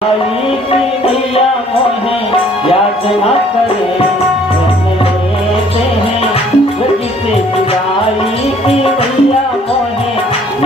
आई की मैया मोहे याद ना करे लेते हैं जिसे जुदाई की मैया मोहे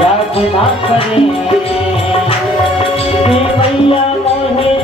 याद ना करे कि मैया मोहे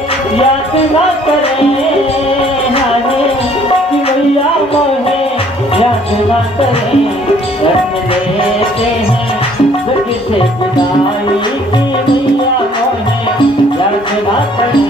याद ना करे हरे कि मैया मोहे याद ना करे लेते हैं जिसे जुदाई की मैया मोहे याद ना करे।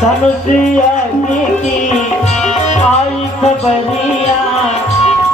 धनुषिया की आई खबरिया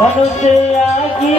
धनुषिया की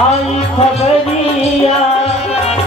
आई खबरिया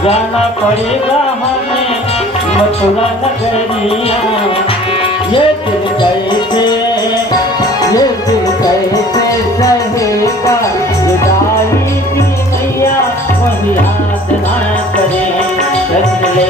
जाना पड़ेगा हमें मथुरा नगरिया। ये दिल कैसे सहेगा जुदाई की मैया वही याद ना करे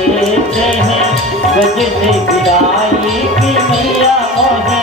लेते हैं गज से जुदाई की मैया वही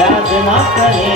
याद ना करे।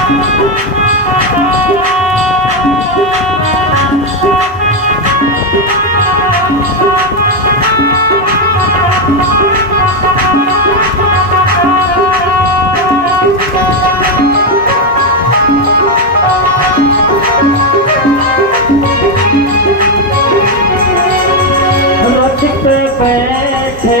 बैठे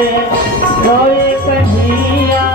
रोए कन्हैया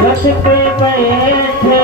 रथ पे बैठे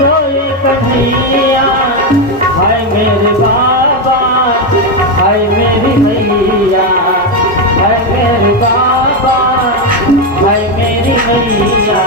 रोए कन्हैया हाय मेरे बाबा हाय मेरी मैया हाय मेरे बाबा हाय मेरी मैया।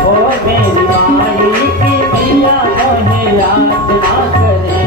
ओ मेरी माई की मैया मोहे याद ना करे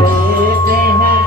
लेते हैं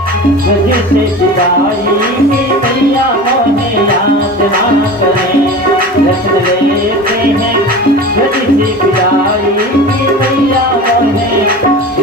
जिसे जुदाई की मैया मोहे याद ना करे लेते हैं जिसे जुदाई की मैया मोहे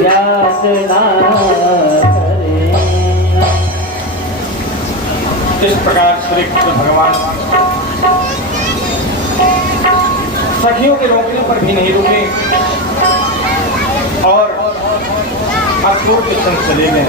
याद ना करे। इस प्रकार श्री कृष्ण भगवान सखियों के रोकने पर भी नहीं रुके और अक्रूर के संग चले गए।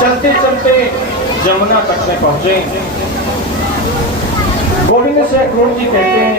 चलते चलते जमुना तट में पहुंचे। गोविंद से अक्रूर जी कहते हैं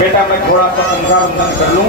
बेटा मैं थोड़ा सा संध्या वंदन कर लूं।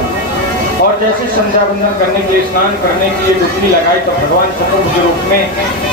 और जैसे संध्या वंदन करने के लिए स्नान करने के लिए डुबकी लगाई तो भगवान चतुर्भुज रूप में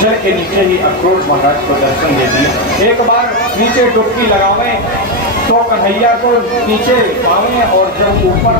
जल के नीचे ही अक्रूर महाराज को दर्शन दे दिए। एक बार नीचे डुबकी लगावे तो कन्हैया को नीचे पावे और जब ऊपर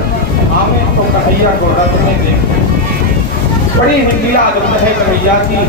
आवे तो कन्हैया को रथ में देखे। बड़ी लीला अद्भुत है कन्हैया की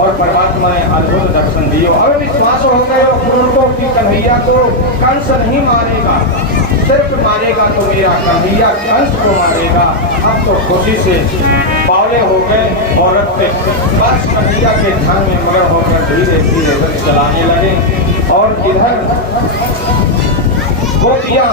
और परमात्मा ने अद्भुत दर्शन दियो। अब विश्वास हो गए अक्रूर को कि कन्हैया को कंस नहीं मारेगा, सिर्फ मारेगा तो मेरा कन्हैया कंस को मारेगा। अब तो खुशी से बावले हो गए और रथ पे बस कन्हैया के ध्यान में मगन होकर धीरे धीरे रथ चलाने लगे। और इधर गोपियां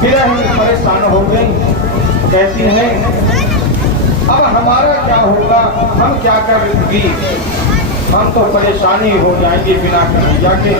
विरह में परेशान हो गई। कहती हैं अब हमारा क्या होगा, हम क्या करेंगी, हम तो परेशानी हो जाएंगे बिना कन्हैया के।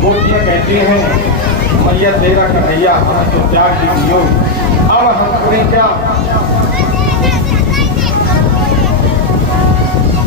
गोपियां कहती हैं मैया तेरा कन्हैया हमें तो त्याग दीजिए, अब हम करें क्या।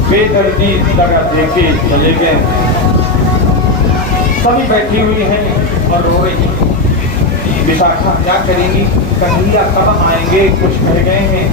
बेदर्दी तरह देके चले गए। सभी बैठी हुई हैं और रो रही हैं। विशाखा क्या करेंगी, कन्हैया कब आएंगे, कुछ कह गए हैं।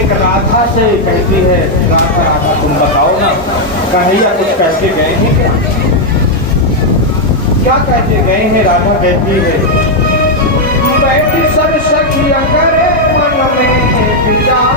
एक राधा से कहती है राधा तुम बताओ ना कन्हैया कुछ कह के गए हैं क्या, क्या कहते गए हैं। राधा कहती है बैठी सब सखियां करे मन में विचार,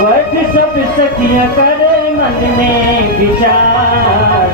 बैठ सब सखियां करे मन में विचार।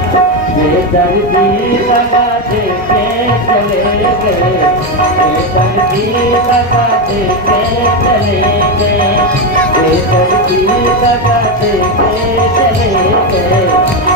बेदर्दी लगा दे के चले गए, बेदर्दी लगा दे के चले गए, बेदर्दी लगा दे के चले गए,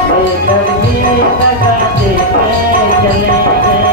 बेदर्दी लगा दे के चले गए।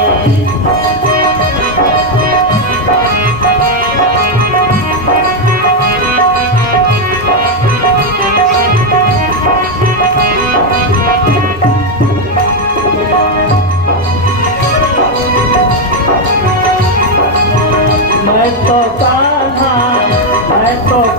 मैं तो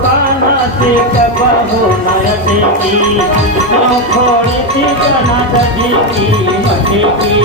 कान्हा से कबहू न देखी, क्यों खोड़ी थी कान्हा दधी की मटी की।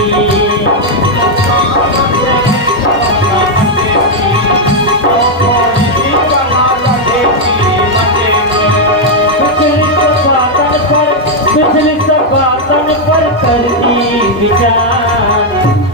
पिछली सबातन पर कर दी विचार,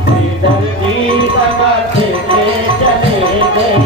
बेदर्दी लगा दे के चले गए,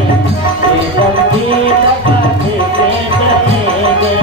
बेदर्दी लगा दे के चले गए।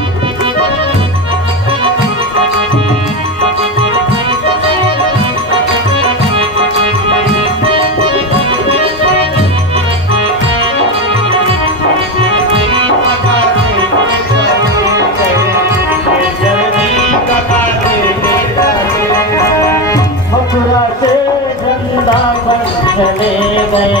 मथुरा से वृंदावन चले गए,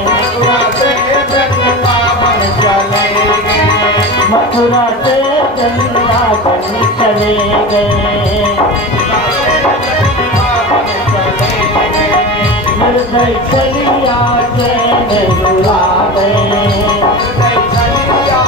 मथुरा से वृंदावन चले गए, मथुरा से वृंदावन चले गए। निर्दय चलिया के रुला गए, निर्दय चलिया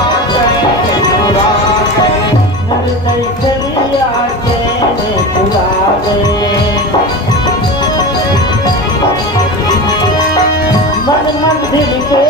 के रुला गए। मन मंदिर के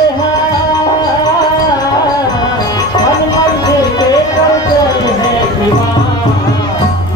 मन मंदिर के कर गए हैं दीवान,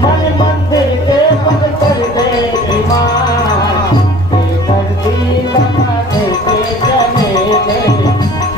मन मंदिर के बंद कर गए दीवान। बेदर्दी लगा दे के चले गए,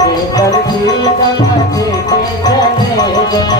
बेदर्दी लगा दे के चले गए।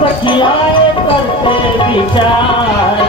सखियाए करते विचार,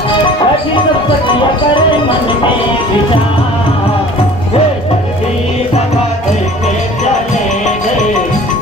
अजी सब सखिया करे मन में विचार। बेदर्दी लगा दे के चले गए,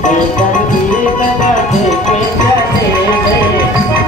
बेदर्दी लगा दे के चले गए,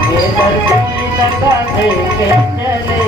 बेदर्दी लगा दे के चले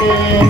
गए।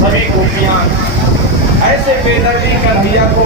सभी गोपियां ऐसे बेदर्दी कन्हैया को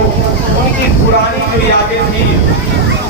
उनकी पुरानी जो यादें थी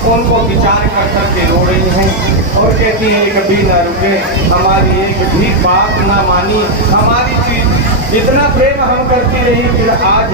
उनको विचार कर करके रो रही हैं और कहती हैं कभी ना रुके, हमारी एक भी बात ना मानी, हमारी चीज इतना प्रेम हम करती रही, फिर आज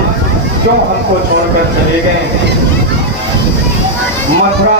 क्यों हमको छोड़कर चले गए। मथुरा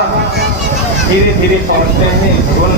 धीरे धीरे पहुंचते हैं उन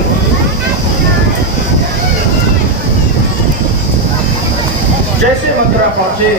जैसे मथुरा पहुंचे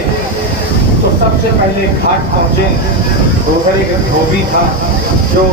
तो सबसे पहले घाट पहुंचे, उधर एक धोबी था जो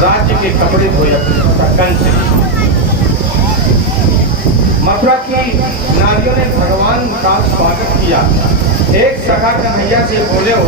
राज्य के कपड़े धोया कंस। मथुरा की नारियों ने भगवान का स्वागत किया। एक सखा कन्हैया से बोले हो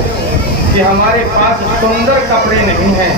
कि हमारे पास सुंदर कपड़े नहीं हैं,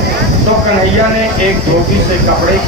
तो कन्हैया ने एक धोबी से कपड़े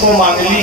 को मांग ली,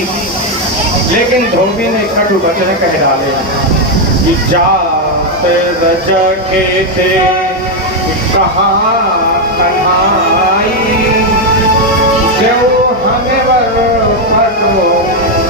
लेकिन धोबी ने कटु वचन कह डाले कि जात रज के थे कहाँ कन्हाई, जो हमें कटो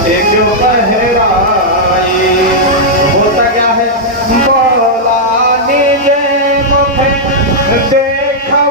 एक पहराई। होता क्या है, बोला नीले मुखे देखा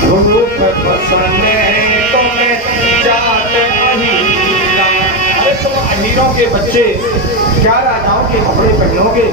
धूप बसने तो जात अहीरा। अरे तुम अमीरों के बच्चे क्या राजाओं के कपड़े पहनोगे?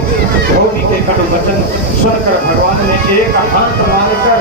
धोबी के कटु वचन सुनकर भगवान ने एक हाथ मारकर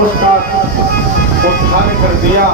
उसका उद्धार कर दिया,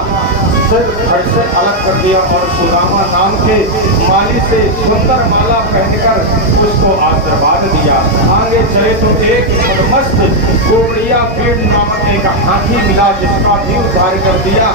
सिर धड़ से अलग कर दिया और सुदामा नाम के माली से सुंदर माला पहनकर उसको आशीर्वाद दिया। आगे चले तो एक मस्त गोबड़िया पेड़ नामक एक हाथी मिला जिसका भी उद्धार कर दिया।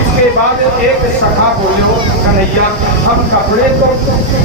इसके बाद एक सखा बोले, कन्हैया हम कपड़े तो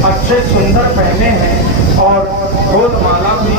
अच्छे सुंदर पहने हैं और गोद माला भी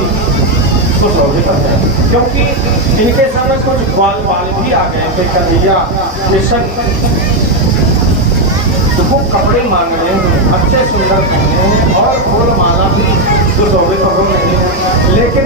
तो शोभित है, क्योंकि इनके समय कुछ ग्वाल बाल भी आ गए थे। कन्हैया तो वो कपड़े मांग रहे हैं, अच्छे सुंदर पहने हैं और फूल माला भी सुशोभित हो रही है, लेकिन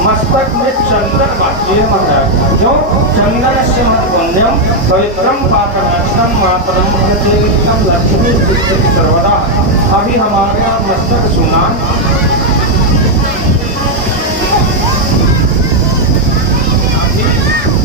मस्तक में चंदन बाकी है। महाराज जो चंदन से पुण्यम पवित्रम पापनाशनम मातरम भजते लक्ष्मी सर्वदा। अभी हमारे यहाँ मस्तक सुना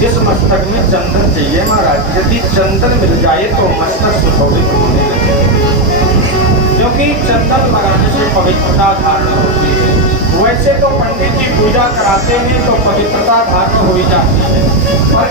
इस मस्तक में चंदन चाहिए महाराज। यदि चंदन मिल जाए तो मस्तक सुशोभित होने लगे, क्योंकि चंदन लगाने से पवित्रता धारण होती है। वैसे तो पंडित जी पूजा कराते हैं तो पवित्रता धारण हो ही जाती है, पर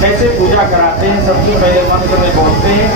कैसे पूजा कराते हैं? सबसे पहले मंत्र में बोलते हैं,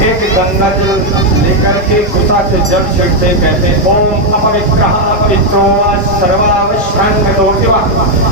एक गंगा जल लेकर के कुसा से जल छिड़ते कहते ओम अपवित्रः अपवित्रो सर्वावश्रांतो शिवा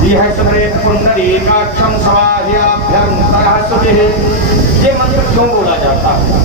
यह स्मरेत पुंडरीकाक्षं समाह्याभ्यन्तरः स्तुतिः। ये मंत्र क्यों बोला जाता है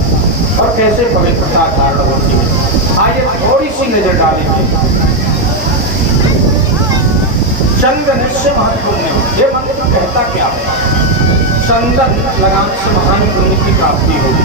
और कैसे पवित्रता धारण होती है? आइए थोड़ी सी नजर डालेंगे। चंदन से महत्वपूर्ण है ये मंत्र कहता क्या है? चंदन लगाने से महान पुण्य की प्राप्ति होगी,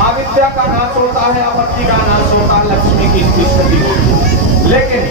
अविद्या का नाश होता है, आपत्ति का नाश होता है, लक्ष्मी की स्थिति होती। लेकिन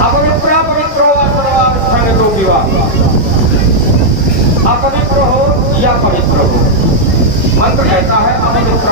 अपवित्र विवाह अपवित्र हो या पवित्र हो, मंत्र कहता है अपवित्र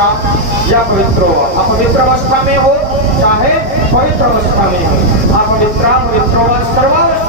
या पवित्र हो। अपवित्र अवस्था में हो चाहे पवित्र अवस्था में हो, अपवित्र पवित्र सर्वावस्था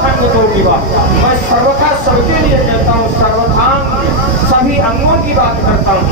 विवाह। मैं सर्वथा सबके लिए कहता हूँ, सर्वथांग सभी अंगों की बात करता हूँ,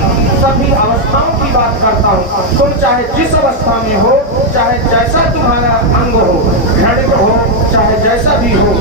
सभी अवस्थाओं की बात करता हूँ। तुम चाहे जिस अवस्था में हो, चाहे जैसा तुम्हारा अंग हो, घृणित हो चाहे जैसा भी हो,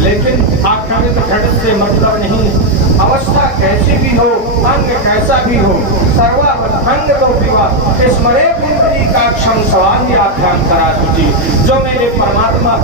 लेकिन आक्रमित घृणित से मतलब नहीं। अवस्था कैसी भी हो, अंग कैसा भी हो, सर्वावस्थांग तो विवाह स्मरे पुंडरीकाक्षं समाह्याभ्यन्तरः स्तुतिः। जो मेरे परमात्मा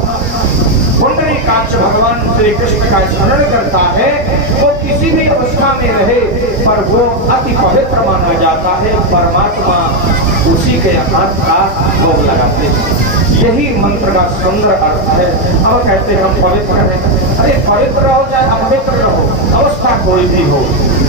पुंडरीकाक्ष भगवान श्री कृष्ण का स्मरण करता है वो किसी भी अवस्था में रहे पर वो अति पवित्र माना जाता है। परमात्मा उसी के हाथ का भोग लगाते हैं। यही मंत्र का सुंदर अर्थ है। अब कहते हैं हम पवित्र हैं। अरे पवित्र रहो चाहे अपवित्र रहो, अवस्था कोई भी हो,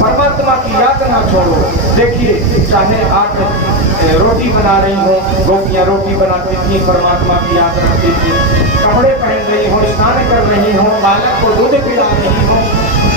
परमात्मा की याद ना छोड़ो। देखिए चाहे आप रोटी बना रही हो, गोपियां रोटी बनाती थी, परमात्मा की याद रखती थी। कपड़े पहन रही हो, स्नान कर रही हो, बालक को दूध पिला रही हो,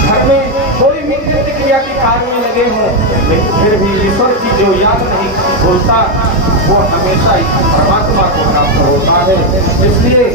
घर में कोई भी नित्य क्रिया के कार्य में लगे हो, लेकिन फिर भी ईश्वर की जो याद नहीं भूलता वो हमेशा ही परमात्मा को प्राप्त होता है। इसलिए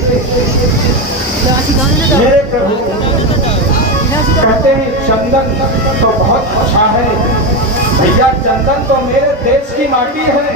मेरे प्रभु कहते हैं चंदन तो बहुत अच्छा है भैया, चंदन तो मेरे देश की माटी है,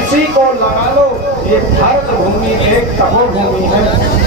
इसी को लगा लो। ये भारत भूमि एक तपोभूमि है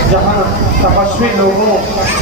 जहाँ तपस्वी लोगों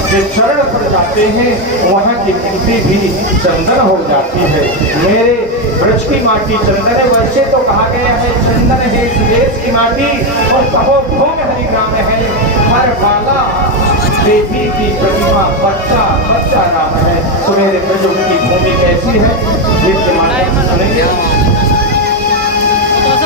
के चरण पर जाते हैं, वहाँ की मिट्टी भी चंदन हो जाती है। मेरे ब्रज की माटी चंदन है। वैसे तो कहा गया है चंदन है इस देश की माटी और तपोभूमि हरिग्राम है। हर बाला देवी की प्रतिमा बच्चा बच्चा नाम है। तो मेरे ब्रज की भूमि कैसी है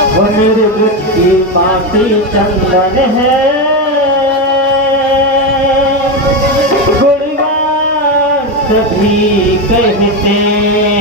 वो मेरे ब्रज की माटी चंदन है, गुणगान सभी कहते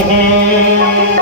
हैं।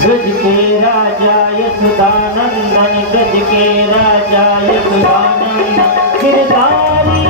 ब्रज के राजा यशोदानंदन, ब्रज के राजा यशोदानंदन गिरधारी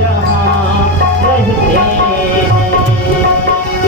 जहाँ रहते हैं।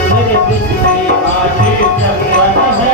मेरे ब्रज की माटी चंदन है,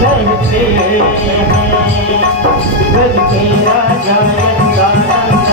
कहते हैं। ब्रज के राजा यशोदानंदन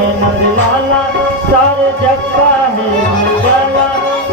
है नर लाला, सारे जग का है उजाला,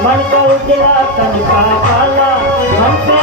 मन का उजला तन का काला, हमसे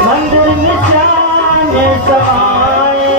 मंदिर में श्याम समाए,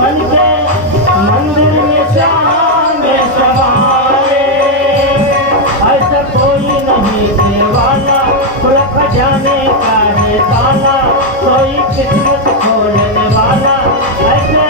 मन के मंदिर में श्याम समाए। ऐसा कोई नहीं देवाला, खुल खजाने का है ताला, कोई किस्मत खोलने वाला, ऐसे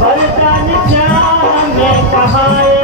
बलिदान श्याम ने कहाए।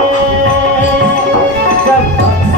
जब भक्त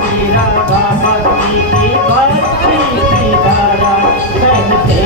की राधा भक्ति की धारा बहते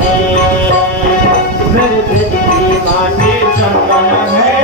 हैं, मेरे दिल की माटी चंदन है,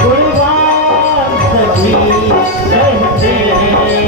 गुणवान सभी रहते हैं।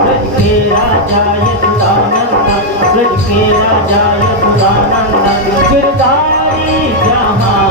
ब्रज के राजा यशोदानंद, ब्रज के राजा यशोदानंद, गिरधारी जहाँ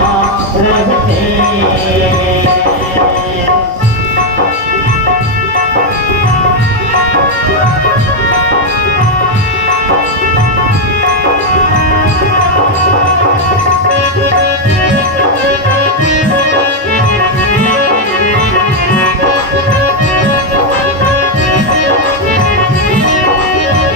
रहते हैं।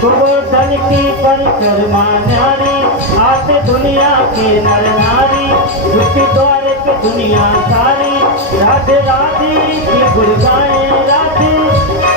गोवर्धन की परिक्रमा न्यारी, आते दुनिया के नर नारी, दुखी द्वारे पे दुनिया सारी, राधे राधे की गुण गाए, राधे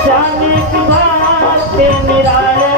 श्याम की बातें निराले,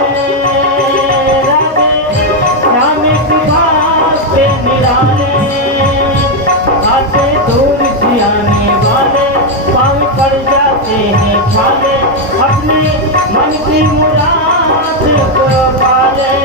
राधे श्याम की बातें निराले। आते दूर से आने वाले, पाँव पड़ जाते हैं छाले, अपने मन की मुराद को पाले।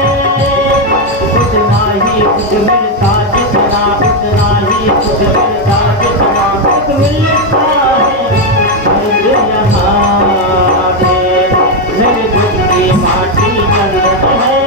कुछ नाही कुछ मिलता जितना, उतना ही कुछ मिलता जितना, कुछ मिलता है यहाँ पे। मेरे दिल की माटी चंदन है,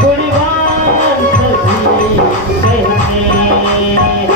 गुणवान सभी कहते हैं।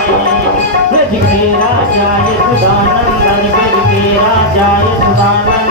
ब्रज के राजा यशोदानंद, ब्रज के राजा यशोदानंद,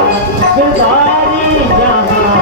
गिरधारी जहाँ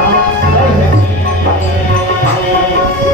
रहते हैं,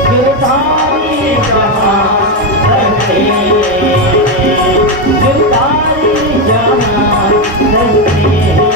गिरधारी जहाँ रहते हैं, गिरधारी जहाँ रहते हैं।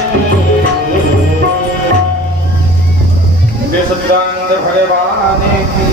सच्चिदानंद भगवान की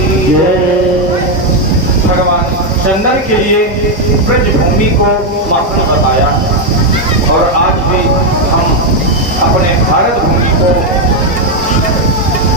भगवान चंदन के लिए ब्रज भूमि को महत्व बताया, और आज भी हम अपने भारत भूमि को,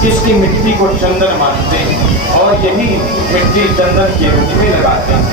इसकी मिट्टी को चंदन मानते हैं और यही मिट्टी चंदन के रूप में लगाते हैं।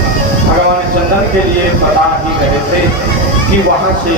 भगवान चंदन के लिए बता ही रहे थे कि वहाँ से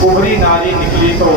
कुबरी नारी निकली तो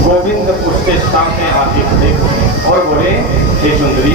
गोविंद उसके सामने आके खड़े हुए और बोले, हे सुंदरी,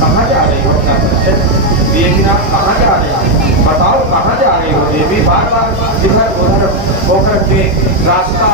कहाँ जा रही हो अपना परिचय? देखना कहाँ जा रही हो, बताओ कहाँ जा रही हो? देवी बार बार इधर उधर होकर के रास्ता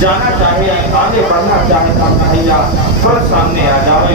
जाना चाहे, आगे बढ़ना चाहे तो कन्हैया तुरंत सामने आ जाए।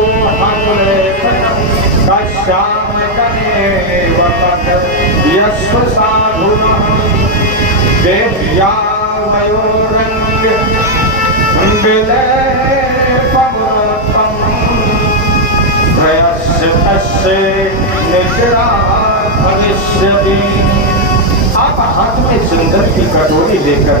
आप हाथ में चंदन की कटोरी लेकर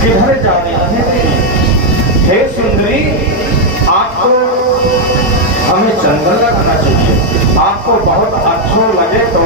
किधर जा रहे हैं? हे सुंदरी, आपको हमें चंदन लगाना चाहिए। आपको बहुत अच्छा लगे तो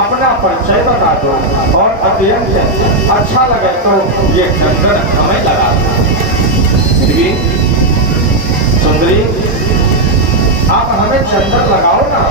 अपना परिचय बता दो, और अत्यंत अच्छा लगे तो ये चंदन हमें लगा दो। सुंदरी, आप हमें चंदन लगाओ ना।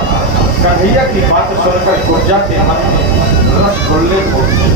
कन्हैया की बात सुनकर गुर्जा के मन में रसगुल्ले फूटे।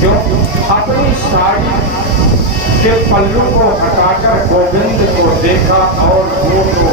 क्यों? अपनी साड़ी के पल्लू को हटाकर गोविंद को देखा और वो तो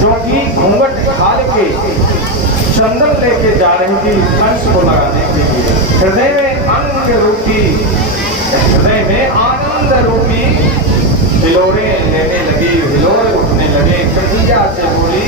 जो कि घूंघट खाल के चंदन लेके जा रही थी कंस को लगाने के लिए। हृदय में अंग रूपी हृदय में आनंद रूपी हिलोरे लेने लगी, हिलोरे उठने लगे। कन्हैया से बोली,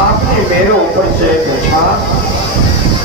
आपने मेरे ऊपर से पूछा,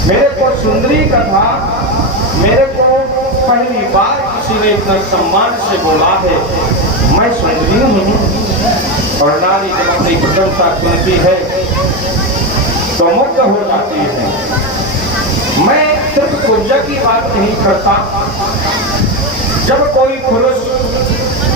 मेरे को सुंदरी का था, मेरे को पहली बार किसी ने इतना सम्मान से बोला है। मैं सुंदरी हूँ। और नारी जब अपनी प्रशंसा सुनती है तो मुग्ध हो जाती है। मैं सिर्फ पूजा की बात नहीं करता। जब कोई पुरुष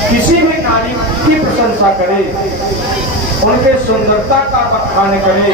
किसी भी नारी की प्रशंसा करे, उनके सुंदरता का बखान करे,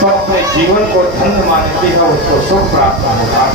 तो अपने जीवन को धन्य मानती है, उसको सुख प्राप्त होता है।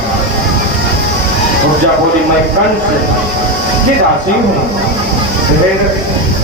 पूजा बोली, मैं कंस की दासी हूँ।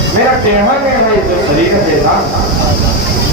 मेरा टेढ़ा मेढ़ा जो शरीर है ना,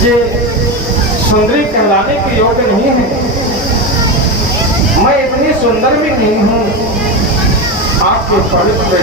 ये सुंदरी कहलाने के योग्य नहीं है। मैं इतनी सुंदर भी नहीं हूँ। आपके पवित्र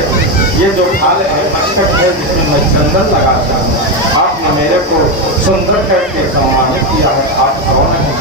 ये जो थाल है, मस्तक है, जिसमें मैं चंदन लगाता हूँ, आपने मेरे को सुंदर करके सम्मानित किया है। आप कौन है?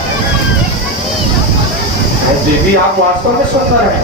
देवी, आप वास्तव में सुंदर हैं।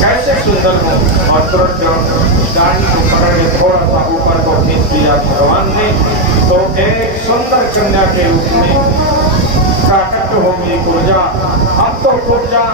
कैसे सुंदर हो? और तुरंत दाढ़ी को पकड़ के थोड़ा सा ऊपर को खींच दिया भगवान ने, तो एक सुंदर कन्या के रूप में प्रकट हो गई पूजा। अब तो पूजा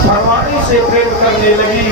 भगवान से प्रेम करने लगी।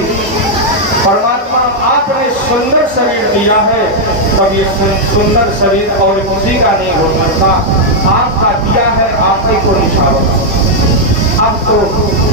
परमात्मा, आपने सुंदर शरीर दिया है, तब ये सुंदर शरीर और किसी का नहीं हो सकता। आपका दिया है, आप ही को निछावर। अब तो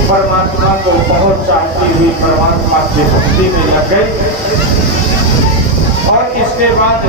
परमात्मा को बहुत चाहती हुई परमात्मा की भक्ति में लग गई। और इसके बाद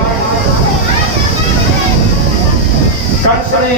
कंस ने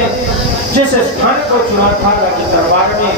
जिस स्थान को चुना था राज दरबार में,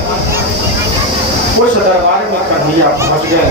उस दरबार में कन्हैया पहुंच गए,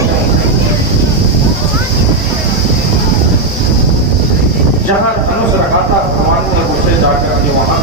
जहां धनुष रखा था भगवान ने उसे जाकर के वहां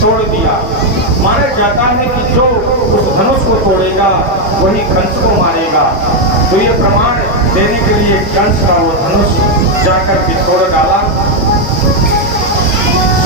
तोड़ दिया। माना जाता है कि जो उस धनुष को तोड़ेगा वही कंस को मारेगा। तो ये प्रमाण देने के लिए कंस का वो धनुष जाकर के तोड़ डाला।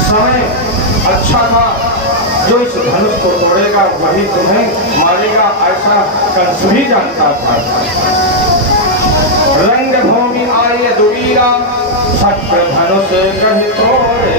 समय अच्छा था, जो इस धनुष को तोड़ेगा वही तुम्हें मारेगा, ऐसा कंस भी जानता था। रंग भूमि आये दुवीरा, शक्र धनुष कहि तोड़े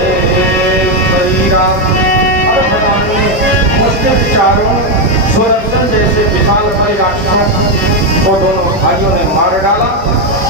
शरीरा। मुस्लिम चारों सुदर्शन जैसे विशाल बड़े राक्षसों को दोनों भाइयों ने मार डाला।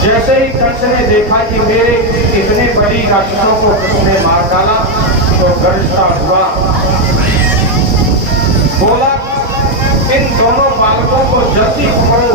जैसे ही कंस ने देखा कि मेरे इतने बड़ी राक्षसों को उसने मार डाला, तो गर्जता हुआ बोला, इन दोनों बालकों को जल्दी पकड़ो,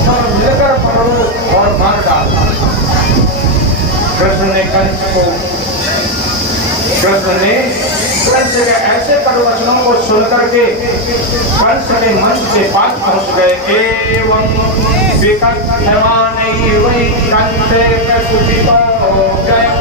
सब मिलकर पकड़ो और मार डालो। कृष्ण के ऐसे प्रवचनों को सुनकर के कंस के मंच के पास पहुंच गए। एवं विकथमाने वै कंसे प्रसुतितो गयम्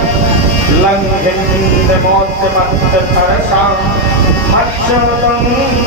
लंघिन्द मौत्यमत्त तरसां मत्स्यमुतं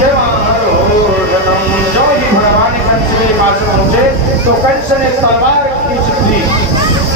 विमारोहणम्। जो ही भगवान कंस के पास पहुंचे तो कंस ने तलवार खींच ली,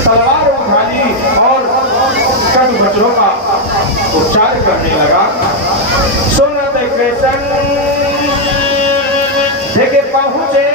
तलवार उठा ली और कटु वचनों का उच्चार करने लगा। सुनत कृष्ण देखे पहुंचे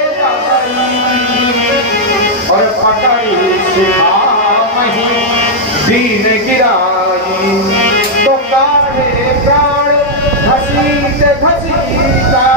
और पकड़ी सिपाही दीन गिराई, तो काढ़े प्राण घसीट घसीटा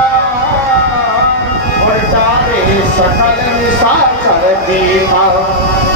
और डाले सकल निशाचर दीपा।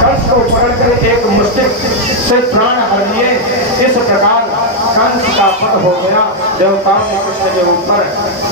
कंस को पकड़कर एक मुष्टिक से प्राण हर लिए। इस प्रकार कंस का पद हो गया। देवताओं ने कृष्ण के ऊपर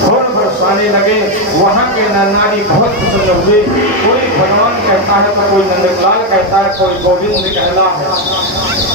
धूल बरसाने लगे। वहां के नर नारी बहुत प्रसन्न हुए। कोई भगवान कहता है तो कोई नंदलाल कहता है, कोई गोविंद कहला है।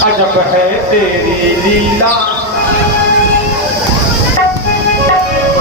अजब है तेरी लीला,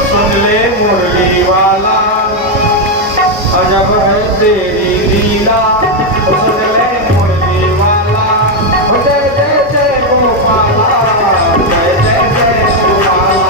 सुन ले मुरली वाला। अजब है तेरी लीला, सुन ले मुरली वाला। जय जय जय गोपाला, जय जय जय गोपाला।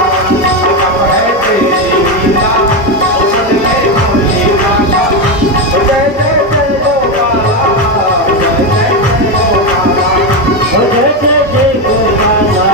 अजब है तेरी लीला, सुन ले मुरली वाला। जय जय जय गोपाला, जय जय जय गोपाला। जय जय जय गोपाला,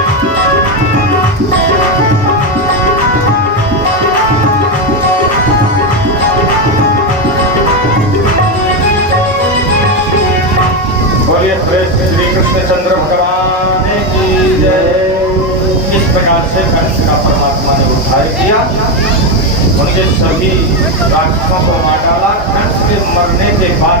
सुदामा को मार डाला। कंस के मरने के बाद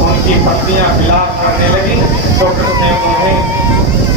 उनकी पत्नियां विलाप करने लगी तो कृष्ण ने उन्हें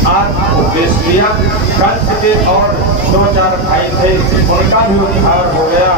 आत्मोपदेश दिया। कंस के और 2-4 भाई थे, उनका भी उद्धार हो गया।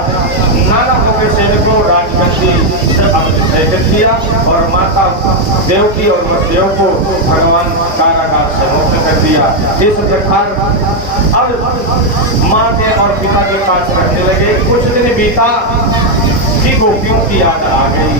नाना होकर सैनिकों राजगद्दी से अभिषेक किया और माता देवकी और वसुदेव को भगवान कारागार से मुक्त कर दिया। इस प्रकार अब माँ के और पिता के पास रहने लगे। कुछ दिन बीता कि गोपियों की याद आ गई।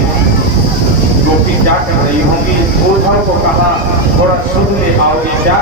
गोपी क्या कर रही होंगी? उद्धव को कहा थोड़ा शुद्ध ले आओगे क्या?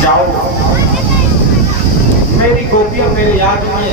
जाओ। मेरी गोपियों मेरी याद में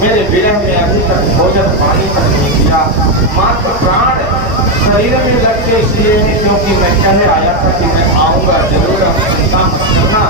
मेरे विरह में अभी तक भोजन पानी तक नहीं किया। मात्र प्राण शरीर में लगते इसलिए नहीं क्योंकि मैं कह आया था कि मैं आऊंगा जरूर, अब चिंता मत करना।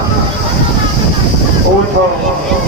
उद्धव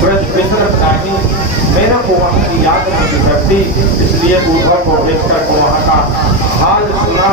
ब्रज विसरत नहीं, मेरे को वहाँ की याद नहीं करती, इसलिए उद्धव को देखकर को वहाँ का हाल सुना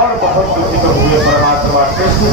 और बहुत दुखित हुए परमात्मा कृष्ण।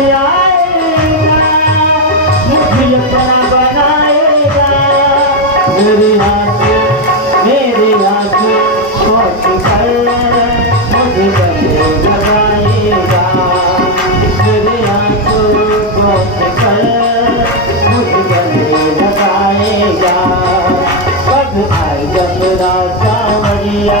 अब आएगा मेरा सांवरिया,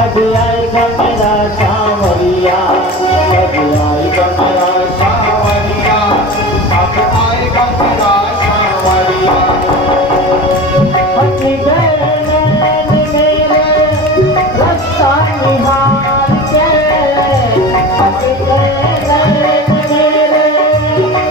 अब आएगा मेरा सांवरिया, अब आएगा मेरा सांवरिया। हट गए नैन मेरे रास्ता निहार के, हट गए नैन मेरे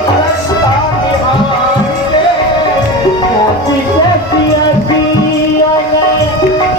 रास्ता निहार के। कैसी कैसी अखियों में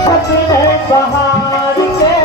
सपने बहार के,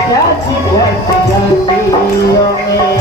कैसी कैसी अखियों में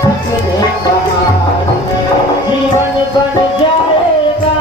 सपने बहार के। जीवन बन जाएगा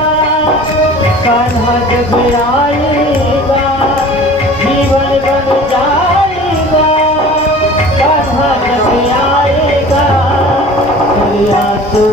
कान्हा जब आएगा, जीवन बन जाएगा कान्हा जब आएगा। मेरी आंसू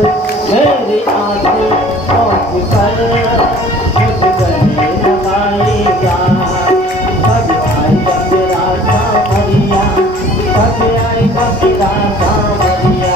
मेरी आंसू पहुँच कर मुझ गले लगाएगा। कब आएगा मेरा सांवरिया, कब आएगा मेरा सांवरिया।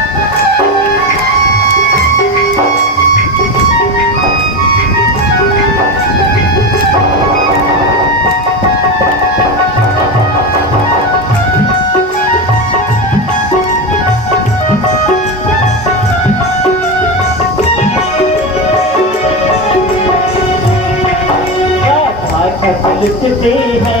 लिखती है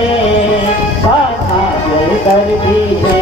गाथा जय करती है,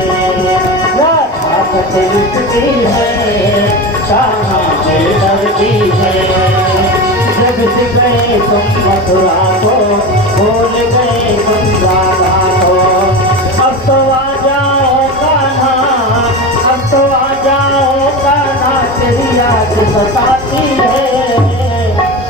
राधा कथ लिखती है गाथा जय करती है। जब से गए तुम मथुरा को, भूल गए तुम राधा को, अब तो आ जाओ कान्हा, अब तो आ जाओ कान्हा। तेरी याद सताती है,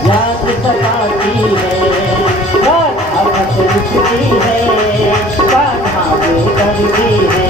याद सताती है। लिखती है गाथा वो करती है।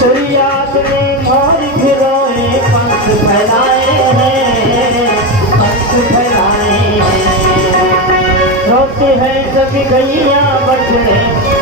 सूर्यास्त ने मोर घिरोए पंख फैलाए हैं, पंख फैलाए हैं। सभी गैया बछड़े,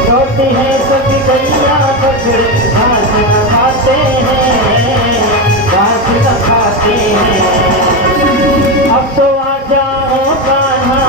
रोती है सभी गैया बछड़े, घास न खाते हैं, घास न खाते हैं। अब तो आ जाओ कान्हा,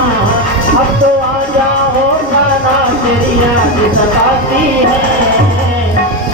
अब तो आ जाओ कान्हा, तेरी याद सताती है,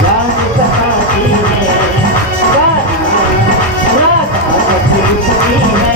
याद सताती है। राधा बचती है,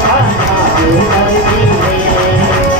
कान्हा बेदर्दी है,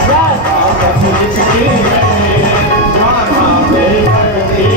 राधा बचती है, कान्हा बेदर्दी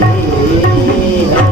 है।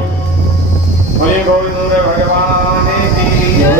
बोले गोविंद भगवान की जय।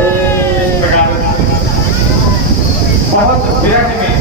बहुत विरह में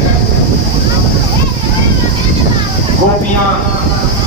गोपियां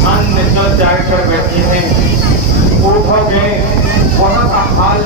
अन्न जल त्याग कर बैठी हैं। उठो गए, वहां का हाल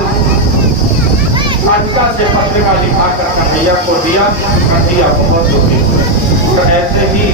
राधिका से पत्रिका लिखा कर कन्हैया को दिया। कन्हैया बहुत दुखी हुए। तो ऐसे ही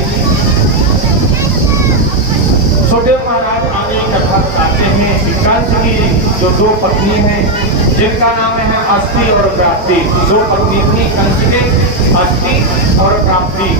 सुखदेव महाराज आगे कथा बताते हैं कि कंस की जो दो पत्नी हैं, जिनका नाम है अस्थि और प्राप्ति, दो पत्नी थी कंस के, अस्थि और प्राप्ति।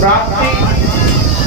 प्राप्ति,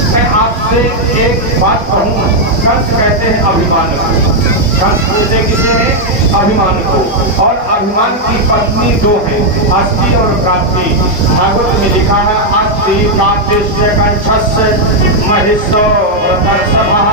मैं आपसे एक बात कहूँ, कंस कहते हैं अभिमान को। कंस कहते किसे है? अभिमान को। और अभिमान की पत्नी दो हैं, अस्थि और प्राप्ति। भागवत में लिखा है अस्थि प्राप्तिश्च कंठस्य महिषो व्रतर्षभा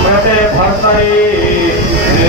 मृते भर्तरे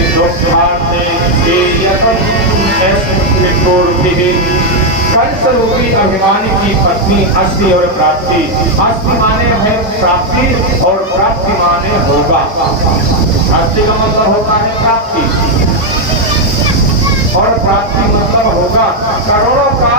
दुःखार्ते कंस रूपी अभिमान की पत्नी अस्थि और प्राप्ति। अस्थि माने है प्राप्ति और प्राप्ति माने होगा। अस्थि का मतलब होता है प्राप्ति और प्राप्ति मतलब होगा। करोड़ों का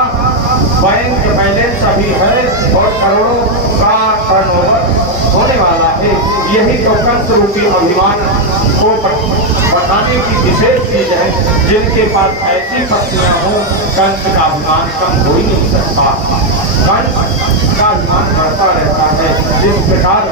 बैंक बैलेंस अभी है और करोड़ों का टर्नओवर होने वाला है। यही तो कंस रूपी अभिमान को बताने की विशेष चीज है। जिनके पास ऐसी पत्नियां हो, कंस का अभिमान कम हो ही नहीं सकता। कंस का अभिमान बढ़ता रहता है। जिस प्रकार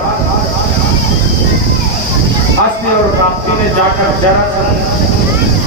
अस्थि और प्राप्ति ने जाकर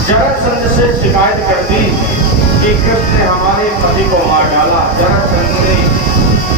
जरासंध से शिकायत कर दी कि कृष्ण ने हमारे पति को मार डाला। जरासंध ने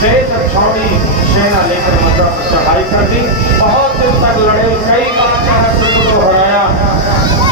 तेज छौड़ी सेना लेकर मथुरा पर चढ़ाई कर दी। बहुत दिन तक लड़े, कई बार जरासंध को हराया,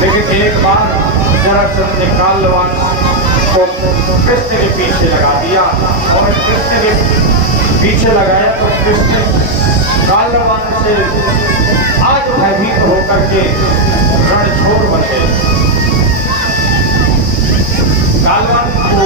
लेकिन एक बार जरासंध ने कालवान को कृष्ण के पीछे लगा दिया और कृष्ण के पीछे लगाया तो कृष्ण कालवान से आज भयभीत होकर के रणछोड़ बन गए। कालवान को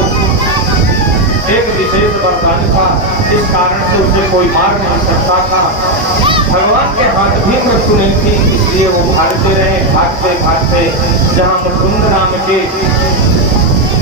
एक विशेष वरदान था, इस कारण से उसे कोई मार नहीं सकता था। भगवान के हाथ भी मृत्यु नहीं थी, इसलिए वो भागते रहे, भागते भागते जहाँ मुकुंद नाम के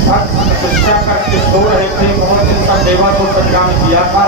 भक्त तपस्या करके सो रहे थे, बहुत दिन तक देवा को संग्राम किया था।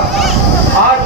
आज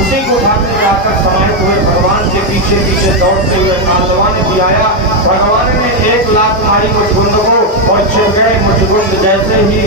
उसी को उठाने जाकर समाहित हुए भगवान के पीछे पीछे दौड़ते हुए कालवान भी आया। भगवान ने एक लात मारी मुचकुंद को और छिप गए। मुचकुंद जैसे ही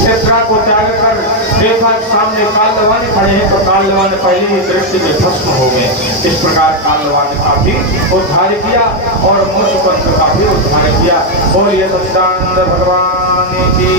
नेत्रा को त्याग कर देखा सामने कालवान खड़े हैं तो कालवान पहले ही दृष्टि में भस्म हो गए। इस प्रकार कालवान का भी उद्धार किया और मुचकुंद का भी उद्धार किया। बोलिए सच्चिदानंद भगवान की।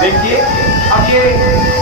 देखिए अब ये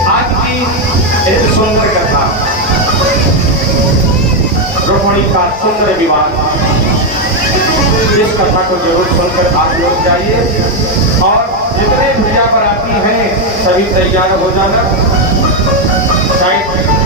आज की एक सुंदर कथा, रुक्मिणी का सुंदर विवाह। इस कथा को जरूर सुनकर आप लोग जाइए और जितने भैया बराती हैं सभी तैयार हो जाना। शायद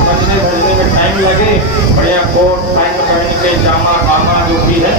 बजने भजने में टाइम लगे, बढ़िया कोट पैंट पहन के जामा बामा जो भी है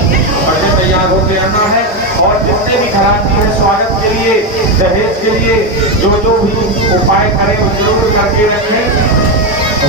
बड़े तैयार होकर आना है। और जितने भी घराती हैं स्वागत के लिए, दहेज के लिए जो भी उपाय करें वो जरूर करके रखें।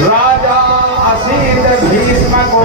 राजा असीत भीष्म को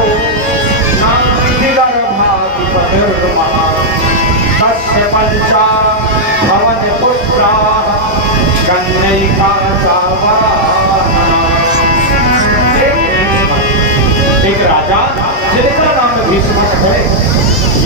तस्य पंचा भवन पुत्रा कन्यैका एक राजा जिनका नाम भीष्म है।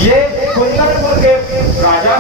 ये कुंदनपुर के राजा,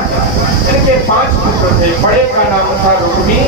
इनके 5 पुत्र थे। बड़े का नाम था रुक्मी।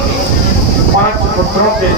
5 पुत्रों के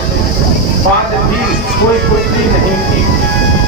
बाद भी कोई पुत्री नहीं थी।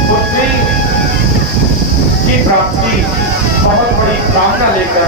पुत्री की प्राप्ति बहुत बड़ी कामना लेकर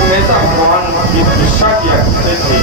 हमेशा भगवान की तपस्या किया करते थे।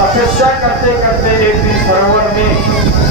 तपस्या करते करते एक दिन सरोवर में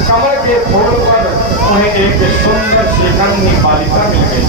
कमल के फूल पर उन्हें एक सुंदर सी नन्ही बालिका मिल गई,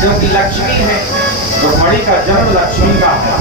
जो कि लक्ष्मी है। रुक्मिणी का जन्म लक्ष्मी का है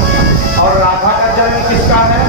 और राधा का जन्म किसका है?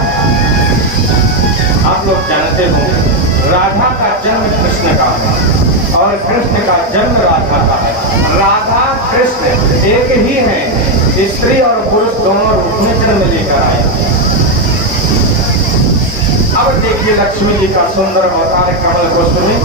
आप लोग जानते होंगे। राधा का जन्म कृष्ण का है और कृष्ण का जन्म राधा का है। राधा कृष्ण एक ही है, स्त्री और पुरुष दोनों रूप में जन्म लेकर आए। अब देखिए लक्ष्मी जी का सुंदर अवतार कमल को सुने।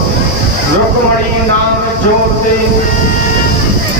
रुक्मिणी नाम जोते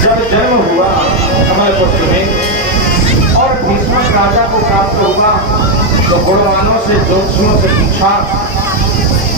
जब जन्म हुआ कमल को सुने और भीष्मक राजा को प्राप्त हुआ तो गुणवानों से ज्योतिषियों से पूछा।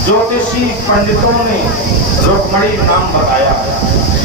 ज्योतिषी पंडितों ने रुक्मिणी नाम बताया।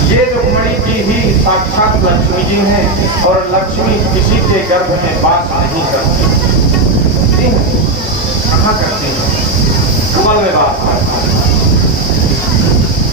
ये रुक्मिणी जी ही साक्षात लक्ष्मी जी हैं और लक्ष्मी किसी के गर्भ में वास नहीं करती। कहाँ करती है? कमल में वास करती है।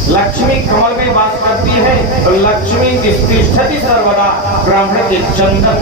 लक्ष्मी कमल में वास करती है तो लक्ष्मी तिष्ठति सर्वदा ब्राह्मण के चंदन,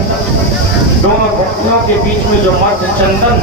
दोनों भक्तियों के बीच में जो मध्य चंदन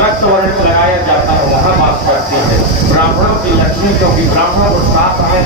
रक्त वर्ण लगाया जाता है वहां वास करती है। ब्राह्मणों की लक्ष्मी, क्योंकि ब्राह्मणों को साथ में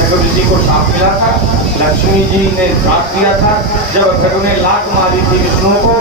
भृगु जी को साथ मिला था, लक्ष्मी जी ने साथ दिया था। जब भृगु ने लात मारी थी विष्णु को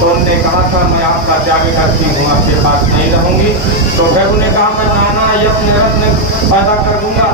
तो उन्होंने कहा था मैं आपका त्याग करती हूँ, आपके पास नहीं रहूंगी। तो भृगु ने कहा मैं नाना यज्ञ रत्न पैदा कर दूंगा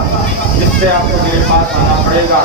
जिससे आपको मेरे पास आना पड़ेगा।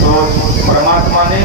तो परमात्मा ने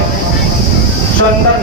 चंदन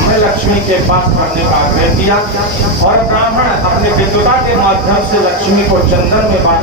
में लक्ष्मी के पास पढ़ने का आग्रह किया और ब्राह्मण अपने विद्वता के माध्यम से लक्ष्मी को चंदन में बात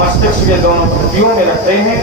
मस्तिष्क के दोनों भूतियों में रखते हैं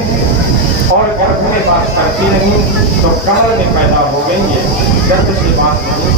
और गर्भ में बात करती नहीं तो कमल में पैदा हो गई। ये गर्भ से बात नहीं।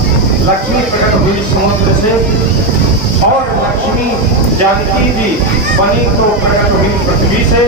लक्ष्मी प्रकट हुई समुद्र से और लक्ष्मी जानकी जी बनी तो प्रकट हुई पृथ्वी से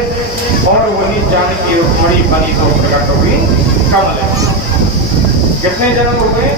और वही जानकी रुक्मिणी बनी तो प्रकट हुई कमल में। कितने जन्म हो गए?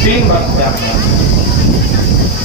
3 वर्ष।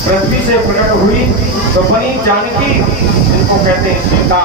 पृथ्वी से प्रकट हुई तो बनी जानकी, इनको कहते हैं सीता,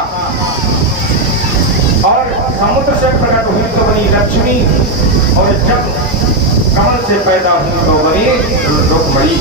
और समुद्र से प्रकट हुई तो बनी लक्ष्मी, और जब कमल से पैदा हुई तो बनी रुक्मिणी।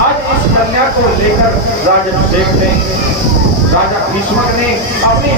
आज इस कन्या को लेकर राजाभिषेक ने राजा भीष्मक ने अपनी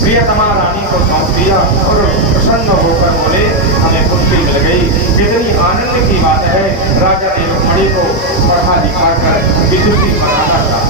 प्रियतमा रानी को सौंप दिया और प्रसन्न होकर बोले हमें पुत्री मिल गई। कितनी आनंद की बात है। राजा ने रुक्मिणी को पढ़ा लिखा कर विदुषी बनाना था।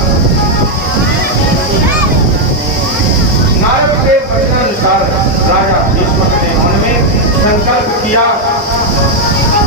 नारद के वचनानुसार राजा भीष्मक ने मन में संकल्प किया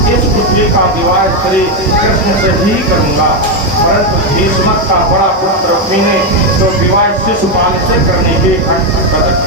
इस पुत्री का विवाह श्री कृष्ण से ही करूंगा। परंतु भीष्मक का बड़ा पुत्र रुक्मी ने तो विवाह शिशुपाल से करने की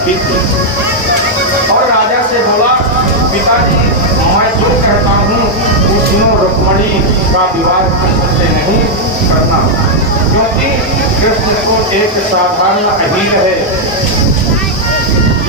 की थी और राजा से बोला पिताजी मैं जो कहता हूँ उसमें रुक्मिणी का विवाह कृष्ण से नहीं करना, क्योंकि कृष्ण को एक साधारण अहीर है,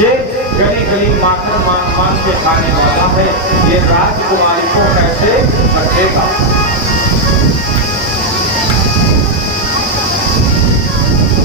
ये गली गली माखन मान के खाने वाला है, ये राजकुमारी को कैसे रखेगा।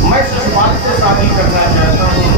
मैं शिशुपाल से शादी करना चाहता हूँ,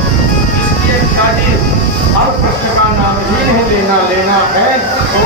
इसलिए पिताजी अब कृष्ण का नाम ही नहीं लेना है तो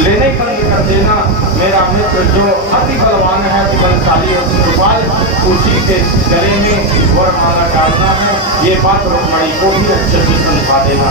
लेने बंद कर देना। मेरा मित्र जो अति बलवान है, अति बलशाली है शिशुपाल, उसी के गले में वरमाला डालना है। ये बात रुक्मिणी को भी अच्छे से समझा देना।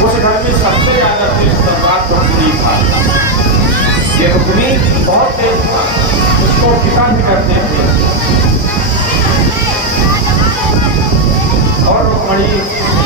उस घर में सबसे ज्यादा बात रुक्मिणी था। ये रुक्मिणी बहुत तेज था, उसको पिता भी करते थे और रुक्मिणी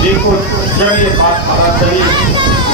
जी को जब ये बात पता चली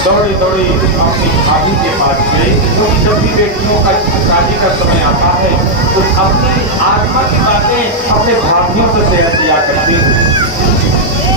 दौड़ी दौड़ी अपनी भाभी के पास गई। तो जब भी बेटियों का शादी का समय आता है तो अपनी आत्मा की बातें अपने भाभियों से शेयर किया करती थी।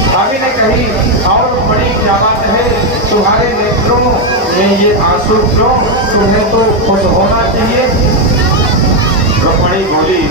भाभी ने कही और बड़ी क्या बात है, तुम्हारे नेत्रों में ये आंसू क्यों, तुम्हें तो खुश होना चाहिए। रुक्मिणी बोली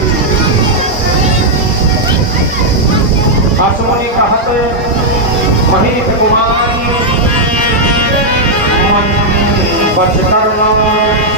आसुमुनि कहत महीत कुमारी मन बच करना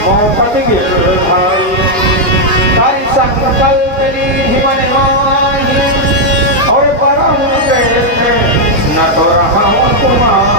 मोहपत गिरधारी तारी संकल्प ली मन माही और परम श्रेष्ठ न तो रहा कुमार।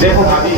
देखो भाभी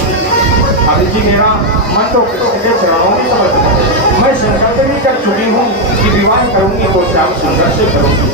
जी, मेरा मन तो कृष्ण के चरणों में समर्पित है। मैं संकल्प भी कर चुकी हूँ कि विवाह करूंगी तो श्याम सुंदर से करूंगी,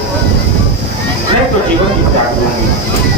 नहीं तो जीवन ही त्याग दूंगी।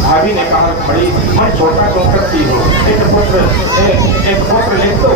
भाभी ने कहा, बड़ी मन छोटा क्यों करती हो, एक पुत्र लिख दो,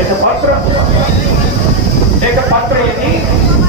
एक पत्र यदि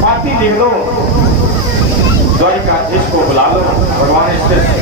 पाती लिख दो, द्वारिकाधीश को बुला लो। भगवान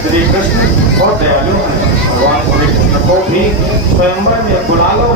श्री कृष्ण बहुत दयालु हैं, भगवान श्री कृष्ण को भी स्वयंवर में बुला लो,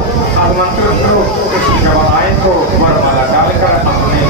आमंत्रण करो। कृष्ण जब आए तो वरमाला डालकर अपने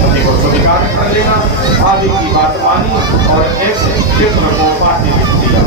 पति को स्वीकार कर लेना। भाभी की बात मानी और ऐसे कृष्ण को पाती लिख दिया।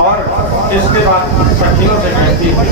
और इसके बाद सखियों से कहती है,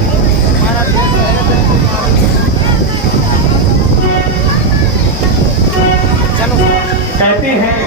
कहती हैं,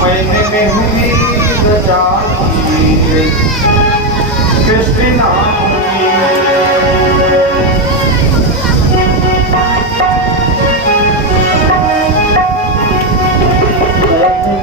मैंने मेहंदी रचाई कृष्ण नाम की,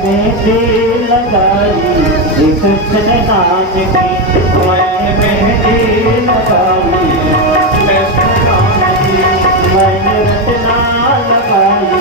मेहंदी लगाई कृष्ण नाम की, मैंने मेहंदी लगाई कृष्ण नाम की, मैंने रचना लगाई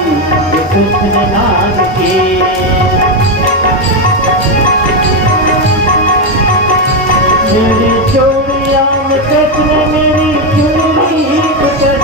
कृष्ण नाम की। मेरी चोरिया में कृष्ण, मेरी चुनरी कृष्ण,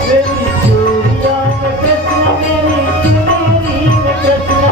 मेरी चोरिया में कृष्ण, मेरी चुनरी कृष्ण,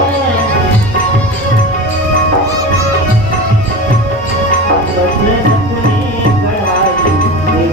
मैंने अपनी कढ़ाई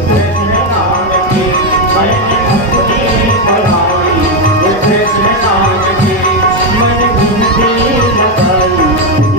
कृष्ण नाम की, मैंने अपनी कढ़ाई कृष्ण नाम की, मैंने मेहंदी लगाई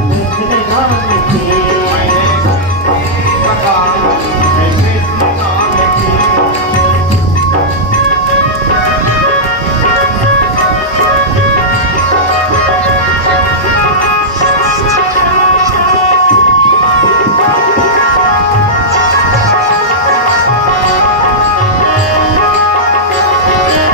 कृष्ण नाम की, मैंने लगाई कृष्ण नाम की।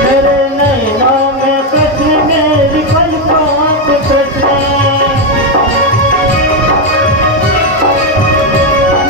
मेरे नैनों में कृष्ण, मेरी पलकों पे कृष्ण,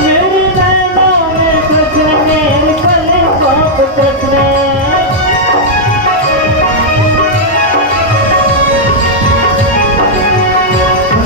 मेरे नैनों में कृष्ण, मेरी पलकों पे कृष्ण,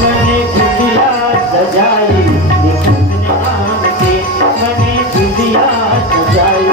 मैंने बिंदिया सजाई कृष्ण नाम की, मैंने बिंदिया सजाई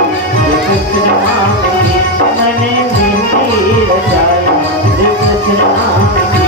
कृष्ण नाम की, मैंने मेहंदी रचाई कृष्ण नाम की।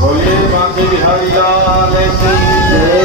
बोलिए बांके बिहारी लाल की जय।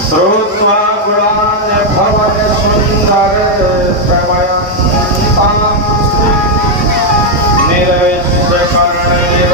श्रोत्वा गुणान भवन सुंदर प्रमयंता, निर्विश्य कर्ण निव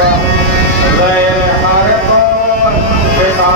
हृदय हर पौंड्रिका,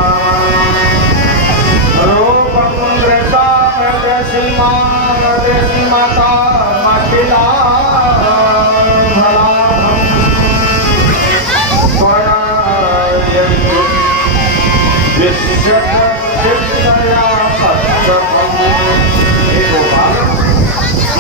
रूपं वृषाम दृश्यमान् माता मखिला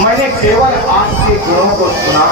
मैंने केवल आपके गुणों को सुना,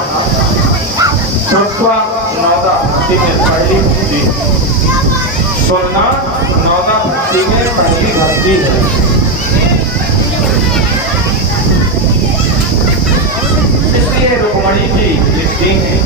श्रुत्वा नौदा भक्ति में पहली भक्ति, सुनना नौदा भक्ति में पहली भक्ति है। इसलिए रुक्मणी जी लिखती हैं,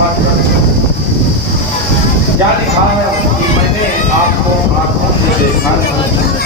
क्या लिखा है कि मैंने आपको आंखों से देखा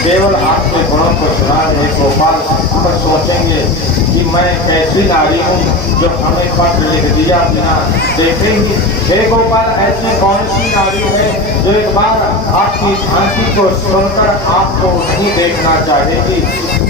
केवल आपके गुणों को सुना रहे गोपाल तो सोचेंगे कि मैं कैसी नारी हूँ जो हमें पत्र लिख दिया बिना देखे ही। हे गोपाल, ऐसी कौन सी नारी है जो एक बार आपकी झांकी को सुनकर आपको नहीं देखना चाहेगी।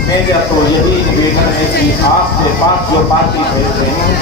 मेरा तो यही निवेदन है कि आपके पास जो बातें भेजते हैं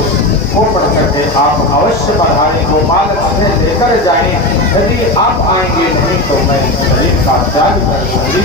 उसको पढ़ करके आप अवश्य पढ़ाएं। गोपाल मुझे लेकर जाएं, यदि आप आएंगे नहीं तो मैं शरीर का त्याग कर दूंगी।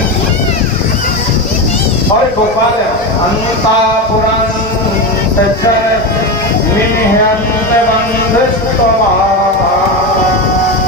और गोपाल अंतापुरं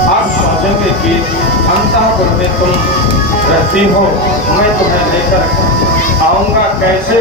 आप सोचेंगे कि अंतापुर में तुम रहती हो, मैं तुम्हें लेकर आऊंगा कैसे।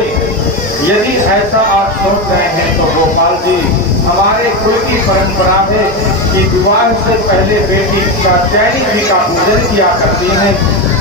यदि ऐसा आप सोच रहे हैं तो गोपाल जी, हमारे कुल की परंपरा है कि विवाह से पहले बेटी का कात्यायनी जी का पूजन किया करती है।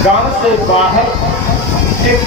गांव से बाहर एक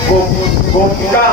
गोपिका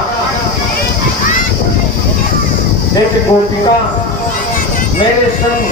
मेरे संग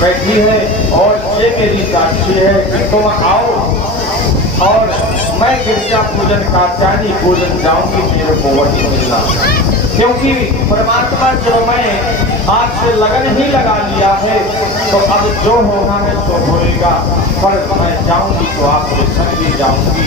बैठी है और ये मेरी साक्षी है कि तुम आओ और मैं गिरजा पूजन कात्यायनी पूजन जाऊंगी, मेरे को वही मिलना। क्योंकि परमात्मा जो मैं आज से लगन ही लगा लिया है तो अब जो होना है तो होएगा, पर मैं जाऊंगी तो आपके संग ही जाऊंगी।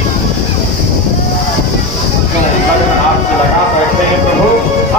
लगन आपसे लगा बैठे हैं प्रभु,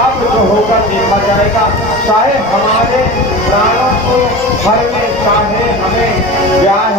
अब जो होगा देखा जाएगा। चाहे हमारे प्राणों को भरने, चाहे हमें ब्याह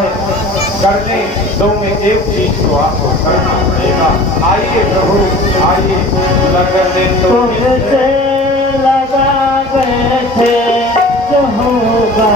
करने, दो में एक चीज तो आपको करना पड़ेगा। आइए प्रभु आइए, लगन तुमसे लगा बैठे जो होगा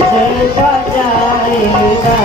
देखा जाएगा।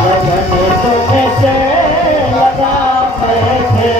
लगन तुमसे लगा बैठे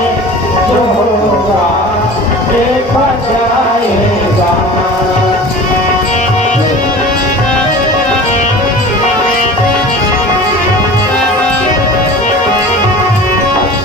जो होगा देखा जाएगा।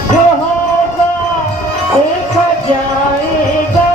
जो होगा देखा जाएगा,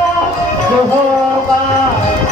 जो होगा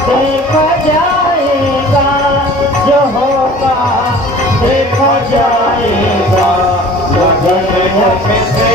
देखा जाएगा, जो होगा देखा जाएगा। लगन से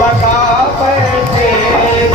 लगा बैठे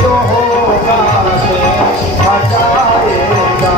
जो होगा देखा जाएगा।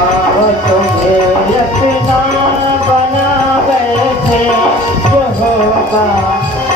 तुम्हें अपना बना बैठे जो होगा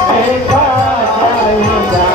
देखा जाएगा।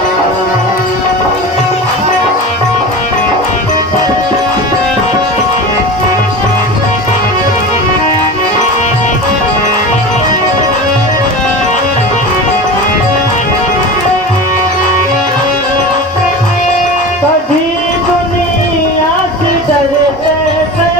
कभी दुनिया से डरते थे,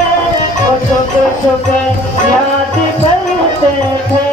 वो छुप छुप याद करते थे।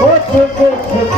वो छुप छुप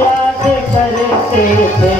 याद करते थे,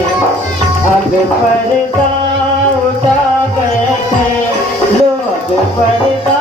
अब पर्दा उठा बैठे लोग, पर्दा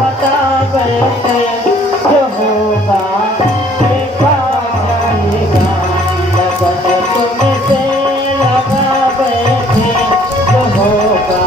हटा बैठे जो होगा देखा जाएगा। लगन तुमसे लगा बैठे जो होगा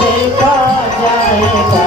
देखा जाएगा।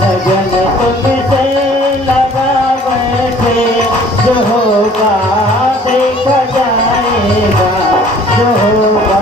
लगन तुमसे लगा बैठे जो होगा देखा जाएगा, जो होगा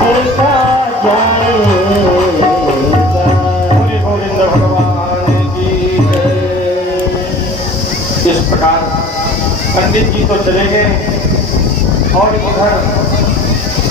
देखा जाएगा। बोले गोविंद भगवान की जय। इस प्रकार पंडित जी तो चले गए और इधर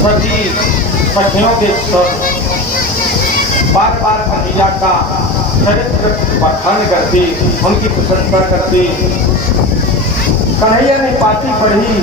सभी सखियों के सब बार बार कन्हैया का चरित्र बखान करती, उनकी प्रशंसा करती। कन्हैया ने पाती पढ़ी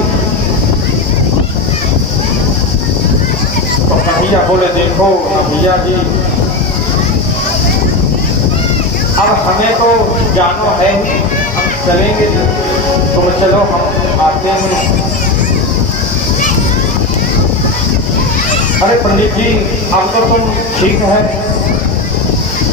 तो कन्हैया बोले, देखो भैया जी, अब हमें तो जानो है ही, हम चलेंगे तो चलो हम आते हैं। अरे पंडित जी अब तो तुम ठीक है,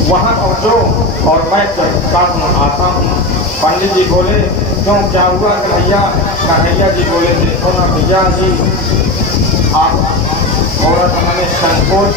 वहाँ पहुँचो और मैं साथ में आता हूँ। पंडित जी बोले क्यों क्या हुआ कन्हैया? कन्हैया जी बोले देखो ना भैया जी, आप थोड़ा सा हमें संकोच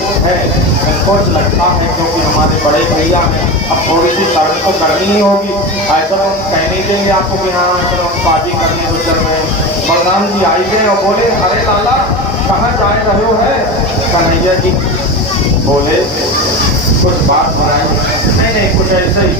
लगता है क्योंकि हमारे बड़े भैया हैं, अब थोड़ी सी शर्म तो करनी ही होगी। ऐसा तो हम कह नहीं देंगे आपको कि हाँ चलो हम शादी करने को चल रहे हैं। बलराम जी आई गए और बोले अरे लाला कहाँ जा रहे हो है? कन्हैया जी बोले कुछ बात बनाई। नहीं कुछ ऐसे ही।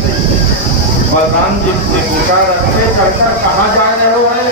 बलराम जी ने पूछा रखते चढ़कर कहाँ जा रहे हो है?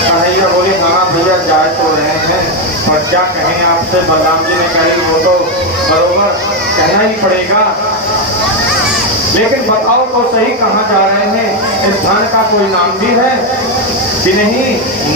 कन्हैया बोले हाँ भैया जा तो रहे हैं, पर क्या कहें आपसे। बलराम जी ने कही वो तो बरोबर कहना ही पड़ेगा, लेकिन बताओ तो सही कहाँ जा रहे हैं? इस स्थान का कोई नाम भी है कि नहीं?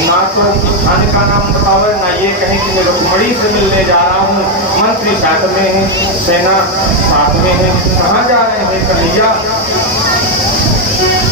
ना तो स्थान का नाम बताओ, ना ये कहें कि मैं रुक्मणी से मिलने जा रहा हूँ, मंत्री साथ में है, सेना साथ में है, कहाँ जा रहे हैं कन्हैया?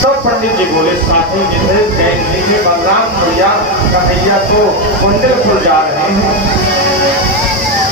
तो पंडित जी बोले साथी जिसे जैन लीजिए बलराम भैया कन्हैया तो कुंडलपुर जा रहे हैं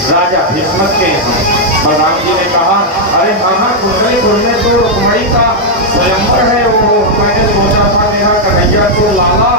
राजा भीष्म के यहाँ। बलराम जी ने कहा अरे हाँ कुंडलपुर में तो रुक्मणी का स्वयंवर है। वो मैंने सोचा था मेरा कन्हैया तो लाला,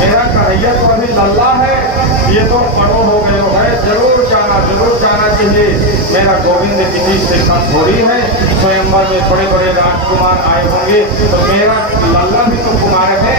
मेरा कन्हैया तो अभी लल्ला है, ये तो बड़ो हो गए है, जरूर जाना चाहिए। मेरा गोविंद किसी से कम थोड़ी है, स्वयंवर में बड़े बड़े राजकुमार आए होंगे तो मेरा लल्ला भी तो कुमार है,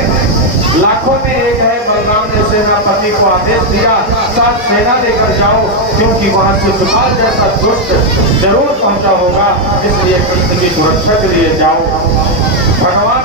लाखों में एक है। बलराम ने सेनापति को आदेश दिया साथ सेना लेकर जाओ, क्योंकि वहां से सुखाल जैसा दुष्ट जरूर पहुंचा होगा, इसलिए कृष्ण की सुरक्षा के लिए जाओ। भगवान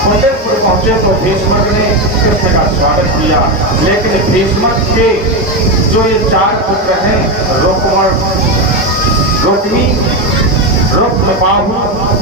कुंडलपुर पहुंचे तो भीष्मक ने कृष्ण का स्वागत किया, लेकिन भीष्मक के जो ये 4 पुत्र हैं रुक्मी, रुक्मबाहु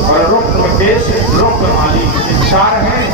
और रुक्मकेश, रुक्ममाली, 4 हैं।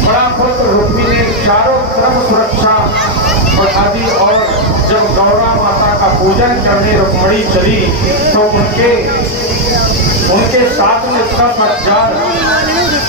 बड़ा पुत्र रुक्मी ने चारों तरफ सुरक्षा बढ़ा दी और जब गौरा माता का पूजन करने रुक्मणी चली तो उनके साथ में 10,000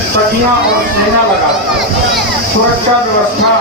सखियां और सेना लगा सुरक्षा व्यवस्था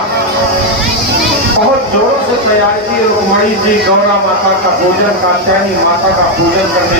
बहुत जोरों से तैयार की। रुक्मणी जी गौरा माता का पूजन, कात्यायनी माता का पूजन करने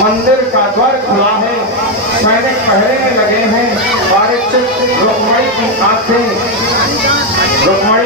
मंदिर का द्वार खुला है, सैनिक पहरे में लगे हैं। रुक्मणी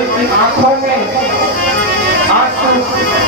की आंखों में आंसू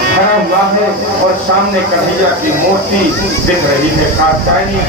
भरा हुआ है और सामने कन्हैया की मूर्ति दिख रही है कात्यायनी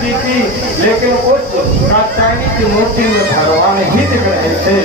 जी की, लेकिन उस कात्यायनी की मूर्ति में भगवान ही दिख रहे थे।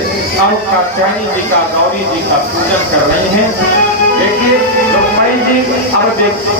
अब कात्यायनी जी का, गौरी जी का पूजन कर रही हैं। देखिए रुक्मणी जी अब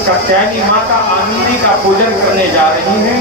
कात्यायनी माता आनंदी का पूजन करने जा रही हैं।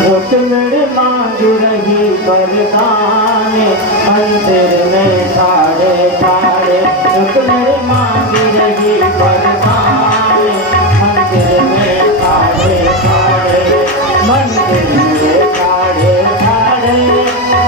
रुक्मणी मांग रही वरदान मंदिर में ठाड़े ठाड़े, रुक्मणी मांग रही वरदान मंदिर में ठाड़े ठाड़े, मंदिर में ठाड़े ठाड़े,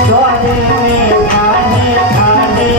द्वारे में ठाड़े ठाड़े,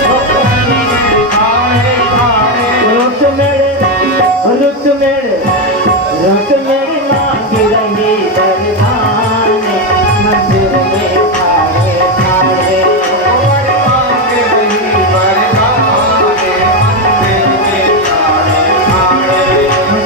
रुक्मणी मांग रही वरदान मंदिर में ठाड़े ठाड़े,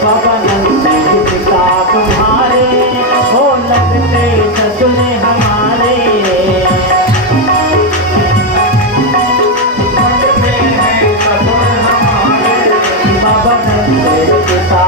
बाबा नंदी पिता तुम्हारे हो लगते ससुर हमारे, बाबा नंदी पिता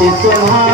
तुम्हारा